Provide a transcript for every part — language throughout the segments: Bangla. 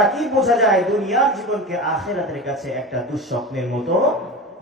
দ্বারা কি বোঝা যায়? দুনিয়ার জীবনকে আখিরাতের কাছে একটা দুঃস্বপ্নের মতো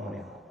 মনে হয়।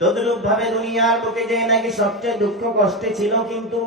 তদ্রূপ ভাবে দুনিয়ার বুকে যে নাকি সবচেয়ে দুঃখ কষ্টে ছিল, কিন্তু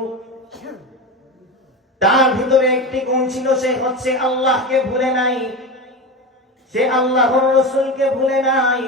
তার ভিতরে একটি গুণ ছিল, সে হচ্ছে আল্লাহকে ভুলে নাই, সে আল্লাহর রাসূলকে ভুলে নাই,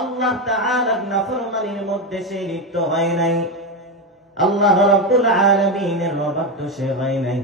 আল্লাহ তাআলার নাফরমানির মধ্যে সে লিপ্ত হয় নাই, আল্লাহ রাব্বুল আলামিনের অবাধ্য সে হয় নাই।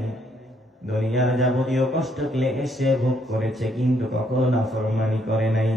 দুনিয়ার যাবতীয় কষ্ট ক্লেশ সে ভোগ করেছে, কিন্তু কখনো নাফরমানি করে নাই।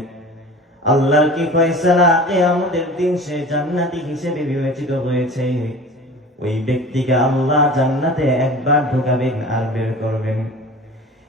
আল্লাহর কি ফয়সালা, কিয়ামতের দিন সে জান্নাতি হিসেবে বিবেচিত হয়েছে। ওই ব্যক্তিকে আল্লাহ জান্নাতে একবার ঢোকাবেন আর বের করবেন।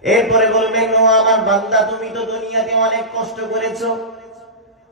এরপরে বলবেন, ও আমার বান্দা, তুমি তো দুনিয়াতে অনেক কষ্ট করেছো,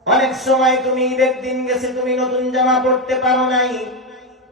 অনেক সময় তুমি ঈদের দিন গেছে, তুমি নতুন জামা পড়তে পারো নাই,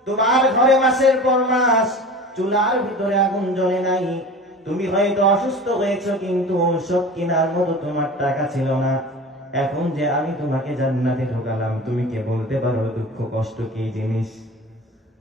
তোমার ঘরে মাসের পর মাস চুলার ভিতরে আগুন জ্বলে নাই, তুমি হয়তো অসুস্থ হয়েছো, কিন্তু ঔষধ কেনার মতো তোমার টাকা ছিল না। এখন যে আমি তোমাকে জান্নাতে ঢোকালাম, তুমি কে বলতে পারো দুঃখ কষ্ট কি জিনিস?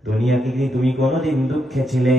দুনিয়াতে কি তুমি কোনোদিন দুঃখে ছিলে?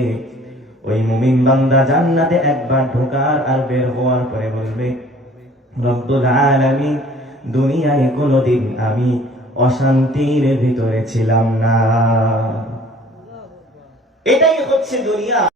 ওই মুমিন বান্দা জান্নাতে একবার ঢোকার আর বের হওয়ার পরে বলবে, রব্বুল আলামিন, দুনিয়ায় কোনোদিন আমি অশান্তির ভিতরে ছিলাম না। এটাই হচ্ছে দুনিয়া।